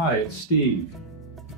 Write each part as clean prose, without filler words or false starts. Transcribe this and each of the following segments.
Hi, it's Steve.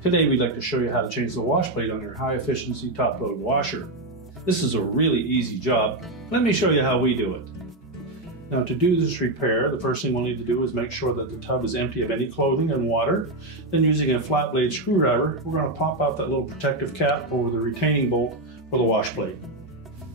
Today we'd like to show you how to change the wash plate on your high efficiency top load washer. This is a really easy job. Let me show you how we do it. Now to do this repair, the first thing we'll need to do is make sure that the tub is empty of any clothing and water. Then using a flat blade screwdriver, we're going to pop out that little protective cap over the retaining bolt for the wash plate.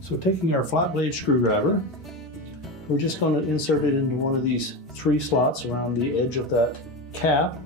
So taking our flat blade screwdriver, we're just going to insert it into one of these 3 slots around the edge of that cap.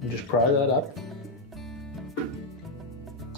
And just pry that up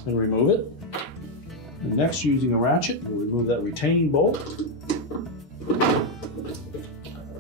and remove it. And next, using a ratchet, we'll remove that retaining bolt.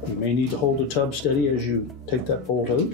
You may need to hold the tub steady as you take that bolt out.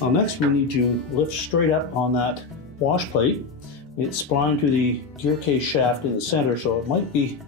Now next, we need to lift straight up on that wash plate. It's splined to the gear case shaft in the center, so it might be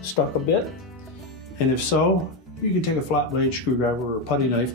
stuck a bit. And if so, you can take a flat blade screwdriver or a putty knife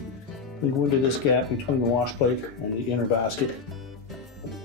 and go into this gap between the wash plate and the inner basket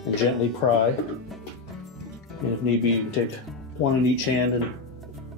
and gently pry. And if need be, you can take one in each hand and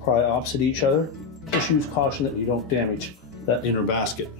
pry opposite each other. Just use caution that you don't damage that inner basket.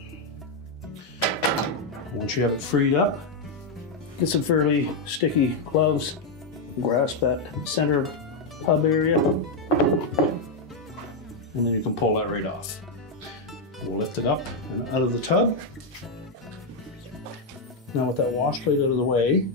Once you have it freed up, get some fairly sticky gloves, grasp that center hub area, and then you can pull that right off. We'll lift it up and out of the tub. Now with that wash plate out of the way,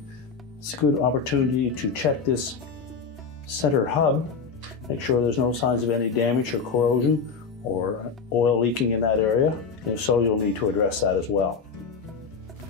it's a good opportunity to check this center hub, make sure there's no signs of any damage or corrosion or oil leaking in that area. And if so, you'll need to address that as well.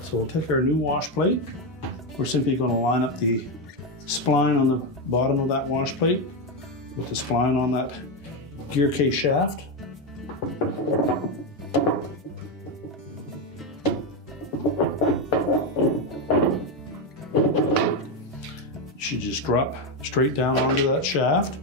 So we'll take our new wash plate. We're simply going to line up the spline on the bottom of that wash plate with the spline on that gear case shaft. Should just drop straight down onto that shaft.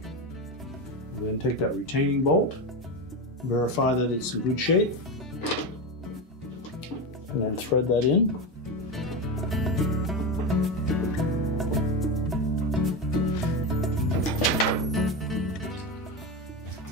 And then take that retaining bolt, verify that it's in good shape, and then thread that in.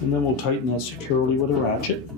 And then we'll tighten that securely with a ratchet.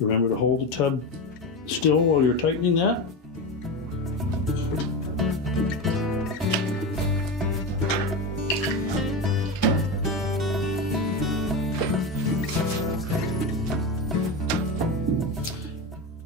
Remember to hold the tub still while you're tightening that.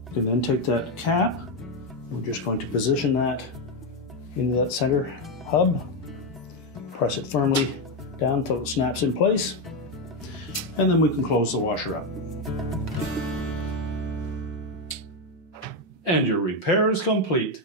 You can then take that cap. We're just going to position that into that center hub. Press it firmly down until it snaps in place, and then we can close the washer up. And your repair is complete.